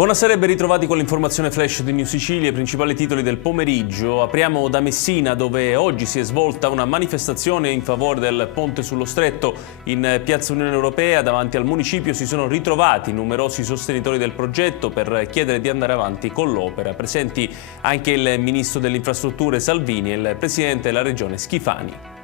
Buonasera e ben ritrovati con l'informazione flash di New Sicilia, i principali titoli del pomeriggio. Apriamo da Messina, dove oggi si è svolta una manifestazione in favore del ponte sullo Stretto. In Piazza Unione Europea, davanti al municipio, si sono ritrovati numerosi sostenitori del progetto per chiedere di andare avanti con l'opera. Presenti anche il ministro delle infrastrutture Salvini e il presidente della regione Schifani.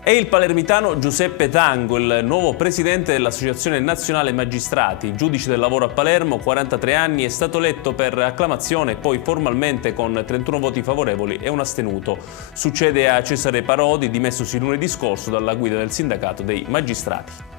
È il palermitano Giuseppe Tango, il nuovo presidente dell'Associazione Nazionale Magistrati, giudice del lavoro a Palermo, 43 anni, è stato eletto per acclamazione e poi formalmente con 31 voti favorevoli e un astenuto. Succede a Cesare Parodi, dimessosi lunedì scorso dalla guida del sindacato dei magistrati.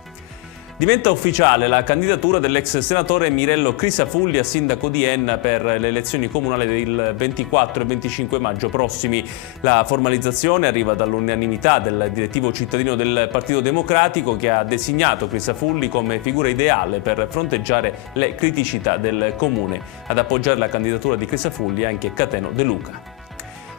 Diventa ufficiale la candidatura dell'ex senatore Mirello Crisafulli a sindaco di Enna per le elezioni comunali del 24 e 25 maggio prossimi. La formalizzazione arriva dall'unanimità del direttivo cittadino del Partito Democratico, che ha designato Crisafulli come figura ideale per fronteggiare le criticità del comune. Ad appoggiare la candidatura di Crisafulli anche Cateno De Luca.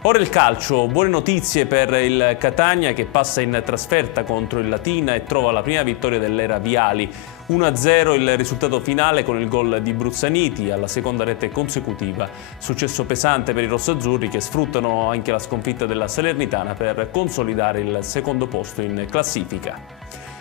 Ora il calcio, buone notizie per il Catania che passa in trasferta contro il Latina e trova la prima vittoria dell'era Viali. 1-0 il risultato finale con il gol di Bruzzaniti alla seconda rete consecutiva. Successo pesante per i rossazzurri che sfruttano anche la sconfitta della Salernitana per consolidare il secondo posto in classifica.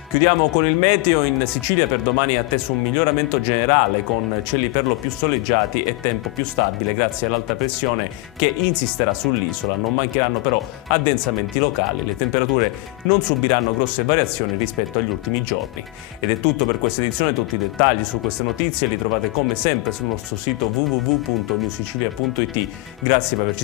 Chiudiamo con il meteo. In Sicilia per domani è atteso un miglioramento generale con cieli per lo più soleggiati e tempo più stabile grazie all'alta pressione che insisterà sull'isola. Non mancheranno però addensamenti locali. Le temperature non subiranno grosse variazioni rispetto agli ultimi giorni. Ed è tutto per questa edizione. Tutti i dettagli su queste notizie li trovate come sempre sul nostro sito www.newsicilia.it. Grazie per averci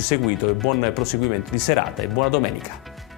seguito e buon proseguimento di serata e buona domenica.